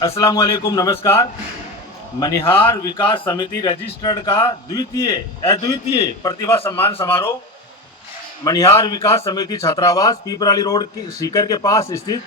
अस्सलाम वालेकुम, नमस्कार। मनिहार विकास समिति रजिस्टर्ड का अद्वितीय प्रतिभा सम्मान समारोह मनिहार विकास समिति छात्रावास पीपराली रोड की सीकर के पास स्थित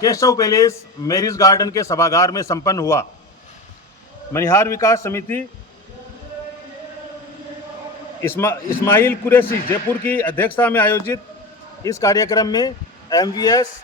केशव पैलेस मैरिज गार्डन के सभागार में संपन्न हुआ। मनिहार विकास समिति इस्माइल कुरैशी जयपुर की अध्यक्षता में आयोजित इस कार्यक्रम में एमवीएस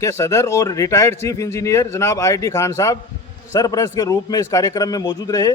के सदर और रिटायर्ड चीफ इंजीनियर जनाब आईडी खान साहब सरपरस्त के रूप में इस कार्यक्रम में मौजूद रहे।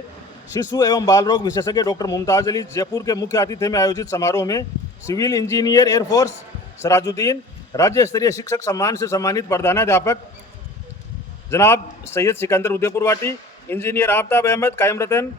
शिशु एवं बाल रोग विशेषज्ञ डॉक्टर मुमताज अली जयपुर के मुख्य आतिथ्य में आयोजित समारोह में सिविल इंजीनियर एयरफोर्स सराजुद्दीन, राज्य स्तरीय शिक्षक सम्मान से सम्मानित प्रधानाध्यापक जनाब सैयद सिकंदर उदयपुरवाटी, इंजीनियर आफ्ताब अहमद कायम रतन,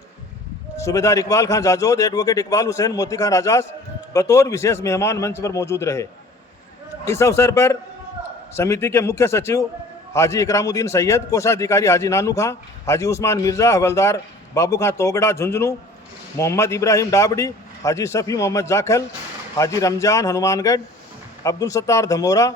सूबेदार इकबाल खान जाजोद, एडवोकेट इकबाल हुसैन मोती खान राजास बतौर विशेष मेहमान मंच पर मौजूद रहे। इस अवसर पर समिति के मुख्य सचिव हाजी इकरामुद्दीन सैयद, कोषाधिकारी हाजी नानू खां, हाजी उस्मान मिर्ज़ा, हवलदार बाबू खां तोगड़ा झुंझुनू, मोहम्मद इब्राहिम डाबड़ी, हाजी शफी मोहम्मद जाखल, हाजी रमजान हनुमानगढ़, अब्दुल सत्तार धमोरा,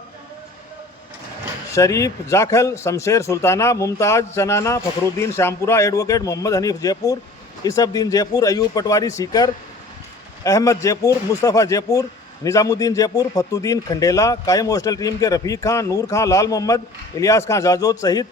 शरीफ जाखल, शमशेर सुल्ताना, मुमताज चनाना, फखरुद्दीन श्यामपुरा, एडवोकेट मोहम्मद हनीफ जयपुर, इसफुद्दीन जयपुर, अयूब पटवारी सीकर, अहमद जयपुर, मुस्तफ़ा जयपुर, निज़ामुद्दीन जयपुर, फतुद्दीन खंडेला, कायम हॉस्टल टीम के रफ़ीक खां, नूर खां, लाल मोहम्मद, इलियास खां जाजोद सहित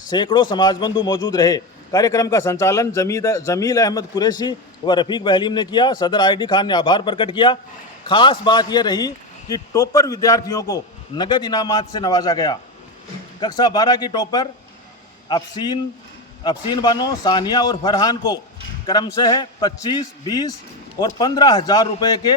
सैकड़ों समाजबंधु मौजूद रहे। कार्यक्रम का संचालन जमील अहमद कुरैशी व रफ़ीक बहलीम ने किया। सदर आईडी खान ने आभार प्रकट किया। खास बात यह रही कि टॉपर विद्यार्थियों को नगद इनामात से नवाजा गया। कक्षा 12 की टॉपर अफसीन बानो, सानिया और फरहान को क्रमशः 25, 20 और 15,000 रुपये के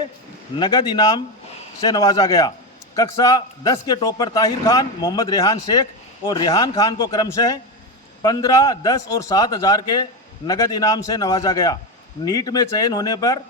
नगद इनाम से नवाजा गया। कक्षा 10 के टॉपर ताहिर खान, मोहम्मद रेहान शेख और रेहान खान को क्रमशः 15, 10 और 7,000 के नगद इनाम से नवाजा गया। नीट में चयन होने पर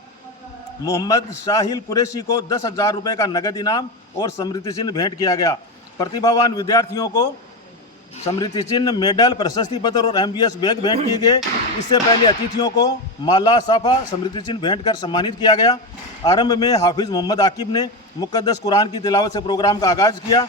मोहम्मद शाहिल कुरैशी को 10,000 रुपये का नगद इनाम और स्मृति चिन्ह भेंट किया गया। प्रतिभावान विद्यार्थियों को स्मृति चिन्ह, मेडल, प्रशस्ति पत्र और एमवीएस बैग भेंट किए गए। इससे पहले अतिथियों को माला, साफा, स्मृति चिन्ह भेंट कर सम्मानित किया गया। आरंभ में हाफिज मोहम्मद आकिब ने मुक़द्दस कुरान की तिलावत से प्रोग्राम का आगाज़ किया।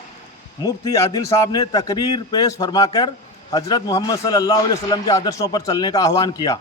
मुफ्ती आदिल साहब ने तकरीर पेश फरमाकर हज़रत मोहम्मद सल्लल्लाहु अलैहि वसल्लम के आदर्शों पर चलने का आह्वान किया।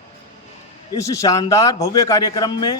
इस शानदार भव्य कार्यक्रम में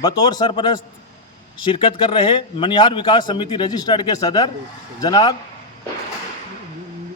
बतौर सरपरस्त शिरकत कर रहे मनिहार विकास समिति रजिस्टर्ड के सदर जनाब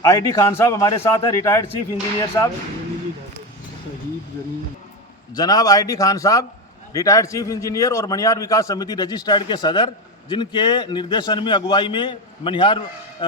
आईडी खान साहब हमारे साथ हैं। रिटायर्ड चीफ इंजीनियर साहब जनाब आईडी खान साहब, रिटायर्ड चीफ इंजीनियर और मनिहार विकास समिति रजिस्टर्ड के सदर, जिनके निर्देशन में अगुवाई में मनिहार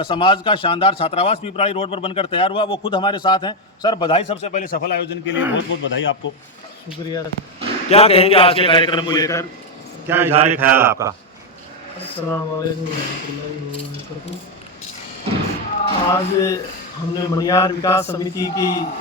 समाज का शानदार छात्रावास पीपराली रोड पर बनकर तैयार हुआ, वो खुद हमारे साथ हैं। सर बधाई, सबसे पहले सफल आयोजन के लिए बहुत बहुत बधाई आपको। शुक्रिया। क्या कहेंगे आज के कार्यक्रम को लेकर, क्या इजहार ख्याल आपका? अस्सलाम वालेकुम रहमतुल्लाहि व बरकातहू। आज हमने मनिहार विकास समिति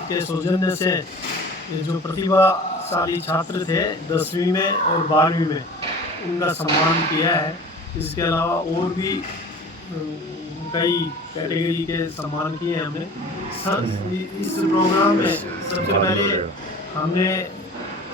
के सौजन्य से जो प्रतिभाशाली छात्र थे 10वीं में और 12वीं में, उनका सम्मान किया है। इसके अलावा और भी कई कैटेगरी के सम्मान किए हैं हमने। इस प्रोग्राम में सबसे पहले हमने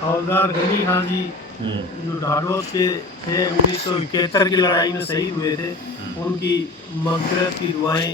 हवलदार गनी खान जी जो ढाढोस के थे, 1971 की लड़ाई में शहीद हुए थे, उनकी मग़फ़िरत की दुआएं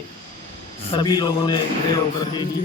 सभी लोगों ने खड़े होकर के की,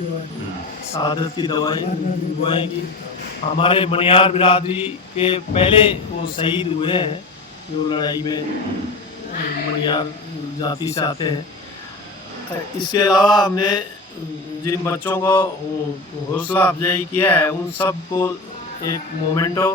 शहादत की दुआएं की। हमारे मनिहार बिरादरी के पहले वो शहीद हुए हैं जो लड़ाई में मनिहार जाति से आते हैं। इसके अलावा हमने जिन बच्चों को हौसला अफजाई किया है उन सब को एक मोमेंटो,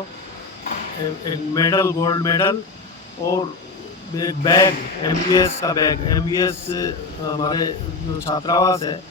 एक मेडल, गोल्ड मेडल और एक बैग, एमवीएस का बैग, एमवीएस हमारे जो छात्रावास है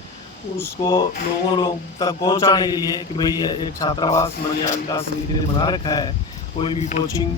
उसको लोगों तक पहुंचाने के लिए कि भाई एक छात्रावास मनिहार विकास समिति ने बना रखा है, कोई भी कोचिंग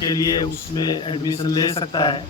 के लिए उसमें एडमिशन ले सकता है।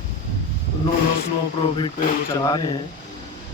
नो लॉस नो प्रॉफिट पे वो चला रहे हैं।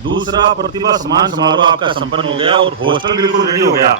दूसरा, प्रतिभा सम्मान समारोह आपका संपन्न हो गया और हॉस्टल बिल्कुल रेडी हो गया।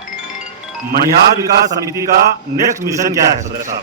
मनिहार विकास समिति का नेक्स्ट मिशन क्या है सदर साहब?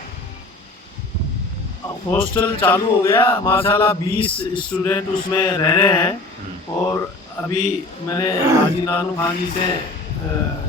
हॉस्टल चालू हो गया माशाल्लाह, 20 स्टूडेंट उसमें रह रहे हैं। और अभी मैंने हाजी नानू खान जी से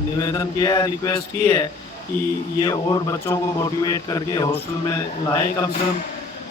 निवेदन किया है, रिक्वेस्ट की है कि ये और बच्चों को मोटिवेट करके हॉस्टल में लाएं। कम से कम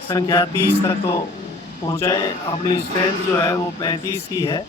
संख्या 30 तक तो पहुँचाएँ। अपनी स्ट्रेंथ जो है वो 35 की है,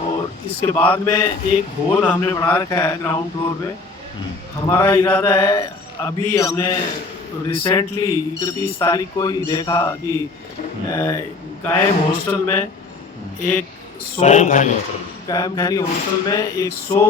और इसके बाद में एक हॉल हमने बना रखा है ग्राउंड फ्लोर पे। हमारा इरादा है, अभी हमने रिसेंटली 31 तारीख को ही देखा कि कायम हॉस्टल में एक 100 कायम खानी हॉस्टल में 100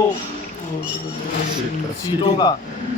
सीटों का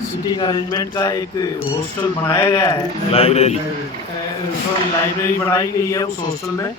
सीटिंग अरेंजमेंट का एक हॉस्टल बनाया गया है, लाइब्रेरी बनाई गई है उस हॉस्टल में।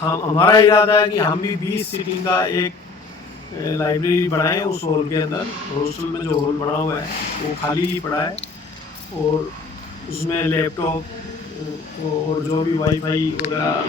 हमारा इरादा है कि हम भी 20 सीटिंग का एक लाइब्रेरी बनाए उस हॉल के अंदर। हॉस्टल में जो हॉल बना हुआ है वो खाली ही पड़ा है और उसमें लैपटॉप और जो भी वाईफाई वगैरह,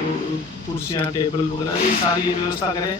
कुर्सियाँ, टेबल वगैरह, ये सारी व्यवस्था करें।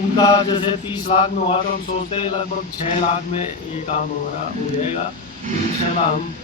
उनका जैसे 30 लाख में हुआ तो हम सोचते हैं लगभग 6 लाख में ये काम वगैरह हो जाएगा। इंशाल्लाह हम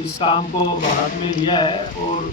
इस काम को भारत में लिया है और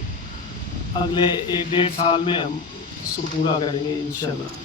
अगले 1-1.5 साल में हम इसको पूरा करेंगे इंशाल्लाह।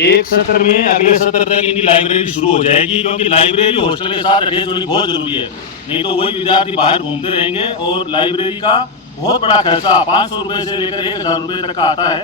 एक सत्र में अगले सत्र तक इनकी लाइब्रेरी शुरू हो जाएगी, क्योंकि लाइब्रेरी हॉस्टल के साथ अटैच होनी बहुत जरूरी है, नहीं तो वही विद्यार्थी बाहर घूमते रहेंगे और लाइब्रेरी का बहुत बड़ा खर्चा 500 रुपये से लेकर 1000 रुपये तक का आता है।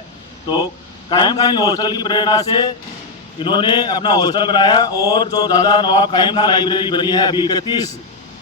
तो कायम खानी हॉस्टल की प्रेरणा से इन्होंने अपना हॉस्टल बनाया और जो दादा नवाब कायम खान लाइब्रेरी बनी है अभी 31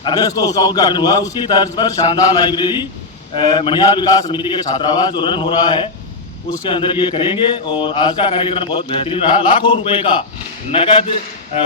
अगस्त को उसका उद्घाटन हुआ, उसकी तर्ज पर शानदार लाइब्रेरी मणिहार विकास समिति के छात्रावास जो रन हो रहा है उसके अंदर ये करेंगे। और आज का कार्यक्रम बहुत बेहतरीन रहा। लाखों रुपए का नगद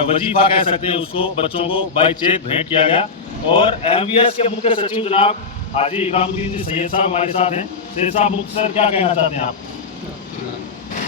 वजीफा कह सकते हैं उसको, बच्चों को बाई चेक भेंट किया गया। और MVS के मुख्य सचिव जनाब हाजी इकरामुद्दीन जी सैयद साहब हमारे साथ हैं। सैयद साहब, मुख्य सर क्या कहना चाहते हैं आप?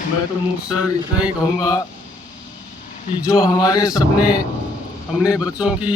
मैं तो मुख्य सर इतना ही कहूँगा कि जो हमारे सपने हमने बच्चों के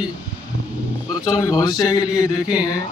भविष्य के लिए देखे हैं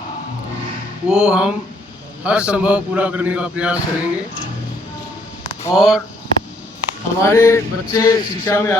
वो हम हर संभव पूरा करने का प्रयास करेंगे और हमारे बच्चे शिक्षा में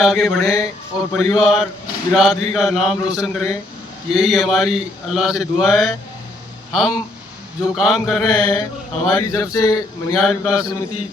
आगे बढ़ें और परिवार बिरादरी का नाम रोशन करें, यही हमारी अल्लाह से दुआ है। हम जो काम कर रहे हैं, हमारी जब से मणिहार विकास समिति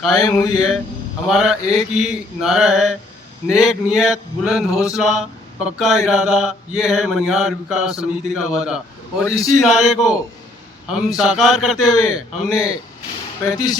कायम हुई है, हमारा एक ही नारा है, नेक नियत, बुलंद हौसला, पक्का इरादा, ये है मणिहार विकास समिति का वादा। और इसी नारे को हम साकार करते हुए हमने 35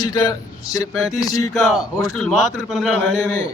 सीट का हॉस्टल मात्र 15 महीने में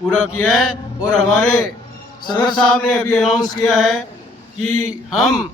पूरा किया है। और हमारे सदर साहब ने अभी अनाउंस किया है कि हम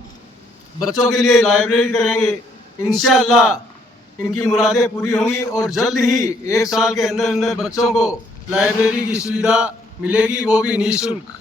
बच्चों के लिए लाइब्रेरी करेंगे। इंशाअल्लाह इनकी मुरादें पूरी होंगी और जल्द ही 1 साल के अंदर अंदर बच्चों को लाइब्रेरी की सुविधा मिलेगी, वो भी निःशुल्क।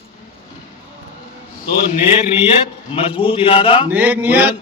तो नेक नियत, मजबूत इरादा, नेक नियत,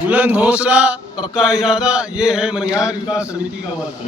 बुलंद हौसला, पक्का इरादा, ये है मणिहार विकास समिति का वादा।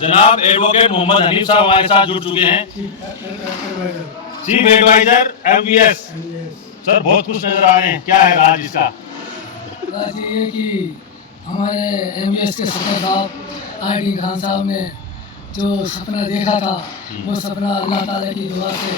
जनाब एडवोकेट मोहम्मद हनीफ साहब हमारे साथ जुड़ चुके हैं, चीफ एडवाइजर MVS। सर बहुत खुश नजर आ रहे हैं, क्या है राज इसका? राज ये कि हमारे MVS के सदर साहब ID खान साहब ने जो सपना देखा था वो सपना अल्लाह ताला की दुआ से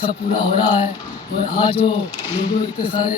सब पूरा हो रहा है। और आज जो लोगों इतने सारे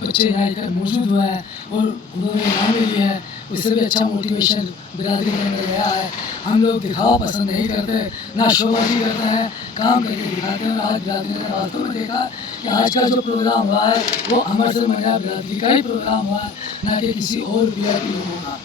बच्चे यहाँ इधर मौजूद हुए हैं और उन्होंने इनाम भी लिया है, उससे भी अच्छा मोटिवेशन बिरादरी के अंदर गया है। हम लोग दिखावा पसंद नहीं करते, ना शोबाजी करते हैं, काम करके दिखाते हैं। और आज बिरादरी ने वास्तव में देखा कि आज का जो प्रोग्राम हुआ है वो अमृतसर मणिहार बिरादरी का ही प्रोग्राम हुआ है, ना कि किसी और VIP लोगों का।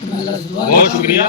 तो मैं अल्लाह से दुआ बहुत शुक्रिया।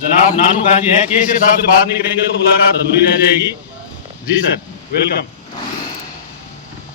जनाब नानू खान जी हैं, केसर साहब से बात नहीं करेंगे तो मुलाकात अधूरी रह जाएगी। जी सर, वेलकम।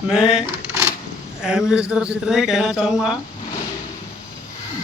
मैं MVS की तरफ से इतना ही कहना चाहूँगा,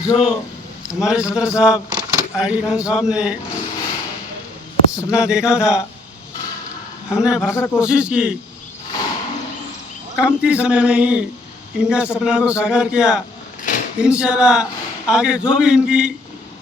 जो हमारे सदर साहब ID खान साहब ने सपना देखा था, हमने भरसक कोशिश की, कमती समय में ही इनका सपना को साकार किया। इंशाल्लाह आगे जो भी इनकी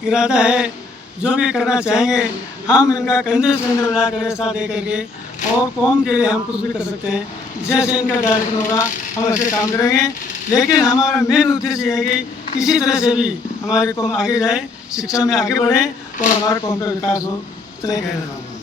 इरादा है, जो भी करना चाहेंगे, हम इनका कंधे से कंधे मिलाकर साथ दे करके और कौम के लिए हम कुछ भी कर सकते हैं। जैसे इनका डायरेक्शन होगा हम ऐसे काम करेंगे, लेकिन हमारा मेन उद्देश्य ये है कि किसी तरह से भी हमारी कौम आगे जाए, शिक्षा में आगे बढ़े और हमारे कौम का विकास हो। इतना ही कहना चाहूँगा।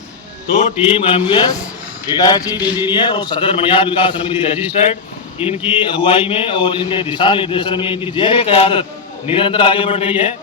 तो team MVS, retired chief engineer और सदर मणिहार विकास समिति रजिस्टर्ड, इनकी अगुवाई में और इनके दिशा निर्देशन में इनकी जेर क़यादत निरंतर आगे बढ़ रही है।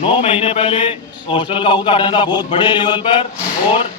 9 महीने पहले हॉस्टल का उद्घाटन था बहुत बड़े लेवल पर, और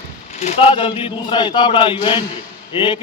इतना जल्दी दूसरा इतना बड़ा इवेंट एक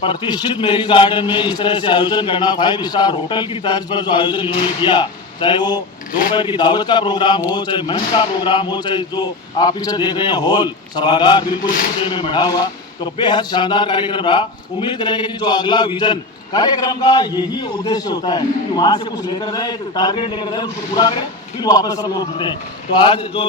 प्रतिष्ठित मैरिज गार्डन में इस तरह से आयोजन करना, 5 स्टार होटल की तर्ज पर जो आयोजन इन्होंने किया, चाहे वो दोपहर की दावत का प्रोग्राम हो, चाहे मंच का प्रोग्राम हो, चाहे जो आप पीछे देख रहे हैं हॉल सभागार बिल्कुल दूसरे में बढ़ा हुआ, तो बेहद शानदार कार्यक्रम रहा। उम्मीद करेंगे कि जो अगला विजन कार्यक्रम का यही उद्देश्य होता है कि वहाँ से कुछ लेकर जाए, टारगेट लेकर जाए, उसको पूरा करें, फिर वापस सब लोग जुटें। तो आज जो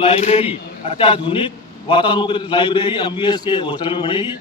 लाइब्रेरी अत्याधुनिक वातानुकूलित लाइब्रेरी MBS के हॉस्टल में बनेगी,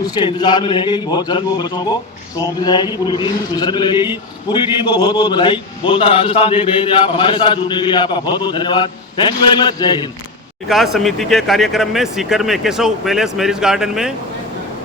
उसके इंतजार में रहेंगे कि बहुत जल्द वो बच्चों को सौंप दी जाएगी। पूरी टीम इस मिशन में लगेगी। पूरी टीम को बहुत बहुत बधाई। बोलता राजस्थान देख रहे थे आप, हमारे साथ जुड़ने के लिए आपका बहुत बहुत धन्यवाद। Thank you very much. जय हिंद। विकास समिति के कार्यक्रम में सीकर में केशव पैलेस मैरिज गार्डन में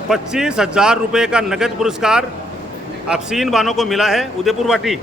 25,000 रुपये का नगद पुरस्कार अफसीन बानो को मिला है। उदयपुर वाटी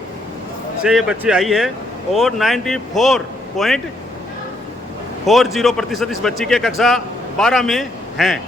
से ये बच्ची आई है और 94.40% इस बच्ची के कक्षा 12 में हैं।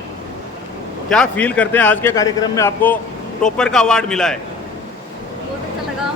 क्या फील करते हैं आज के कार्यक्रम में आपको टॉपर का अवार्ड मिला है? बहुत अच्छा लगा,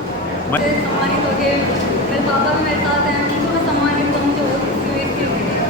मुझे सम्मानित हो गए। मेरे पापा भी मेरे साथ हैं, उनको मैं सम्मानित करूँ, मुझे बहुत खुशी हुई इसके लिए। और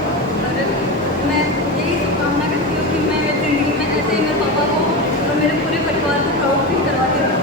मैं यही शुभकामना करती हूँ कि मैं मेरी ज़िंदगी में ऐसे ही मेरे पापा को और मेरे पूरे परिवार को प्राउड फील करवाती रहूँ।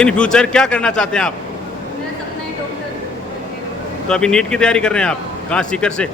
इन फ्यूचर क्या करना चाहते हैं आप? मेरा सपना है डॉक्टर। तो अभी नीट की तैयारी कर रहे हैं आप? कहाँ, सीकर से?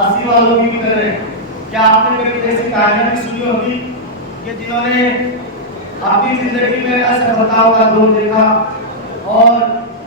80 वालों की भी करें। क्या आपने कभी ऐसी कहानियां भी सुनी होगी कि जिन्होंने अपनी जिंदगी में असफलताओं का दौर देखा और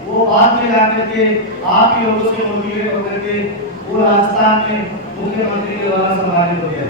वो बाद में जाकर के आप ही लोगों से मोटिवेट होकर के वो राजस्थान में मुख्यमंत्री के द्वारा सम्मानित हो गए।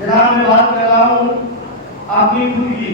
जनाब, मैं बात कर रहा हूँ अपनी खुद की।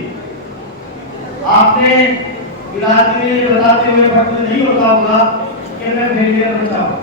आपने इलाज में बताते हुए फर्क नहीं होता होगा कि मैं फेलियर बचा हूँ,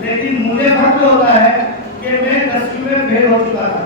लेकिन मुझे फर्क होता है कि मैं 10वीं में फेल हो चुका था।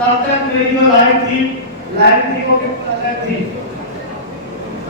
तब तक मेरी जो लाइफ थी वो अलग थी।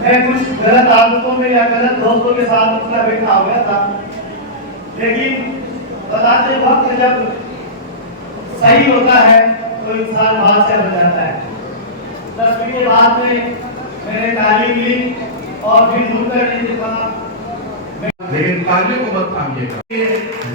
मैं कुछ गलत आदतों में या गलत दोस्तों के साथ उसका बैठा हो गया था, लेकिन बताते वक्त जब सही होता है तो इंसान बात से बच जाता है। 10वीं के बाद में मैंने तालीम ली और फिर मुनकर ने देखा, लेकिन कार्यों को मत थामिएगा।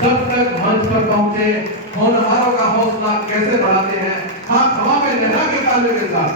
जब तक मंच पर पहुंचे होनहारों का हौसला कैसे बढ़ाते हैं, हाथ हवा में लहरा के तालियों के साथ।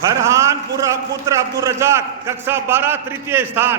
फरहान पुत्र अब्दुल रजाक कक्षा 12 तृतीय स्थान।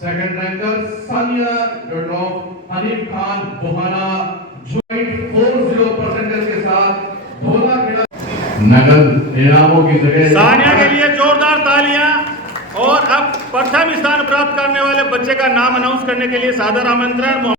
सेकंड रैंकर सानिया डोडोव हनीफ खान बोहाना 0.40% के साथ धोला खेला। नगद इनामों की जगह सानिया के लिए जोरदार तालियां। और अब प्रथम स्थान प्राप्त करने वाले बच्चे का नाम अनाउंस करने के लिए सादर आमंत्रण।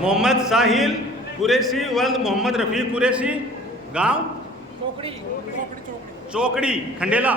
मोहम्मद साहिल कुरैशी वल्द मोहम्मद रफीक कुरैशी, गांव चौकड़ी खंडेला।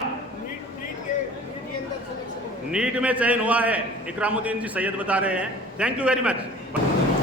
नीट में चयन हुआ है, इकरामुद्दीन जी सैयद बता रहे हैं। Thank you very much.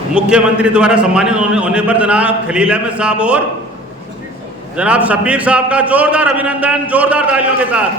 मुख्यमंत्री द्वारा सम्मानित होने पर जनाब खलील अहमद साहब और जनाब शब्बीर साहब का जोरदार अभिनंदन, जोरदार तालियों के साथ।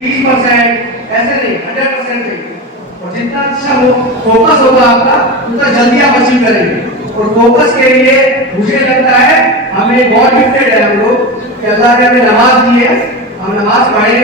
30% ऐसे नहीं, 100% चाहिए। और जितना अच्छा वो फोकस होगा आपका, उतना जल्दी आप अचीव करेंगे। और फोकस के लिए मुझे लगता है हमें गॉड गिफ्टेड है हम लोग कि अल्लाह ने हमें नमाज दी है। हम नमाज पढ़े,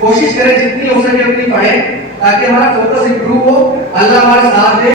कोशिश करें जितनी हो सके उतनी पढ़े ताकि हमारा फोकस इंप्रूव हो, अल्लाह हमारा साथ दे।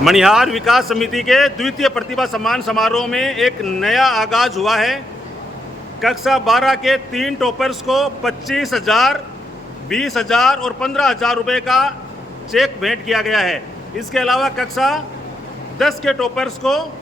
मणिहार विकास समिति के द्वितीय प्रतिभा सम्मान समारोह में एक नया आगाज हुआ है। कक्षा 12 के 3 टॉपर्स को 25,000, 20,000 और 15,000 रुपये का चेक भेंट किया गया है। इसके अलावा कक्षा 10 के टॉपर्स को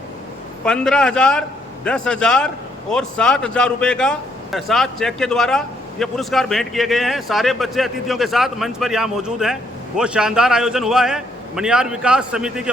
15,000, 10,000 और 7,000 रुपये का 7 चेक के द्वारा ये पुरस्कार भेंट किए गए हैं। सारे बच्चे अतिथियों के साथ मंच पर यहाँ मौजूद हैं। बहुत शानदार आयोजन हुआ है। मणिहार विकास समिति के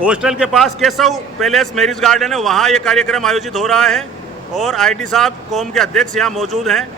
हॉस्टल के पास केशव पैलेस मैरिज गार्डन है, वहाँ ये कार्यक्रम आयोजित हो रहा है और आईटी साहब कौम के अध्यक्ष यहाँ मौजूद हैं।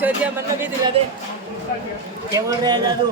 छोड़िया मतलब भी दिला दे क्या बोल रहे हैं दादू।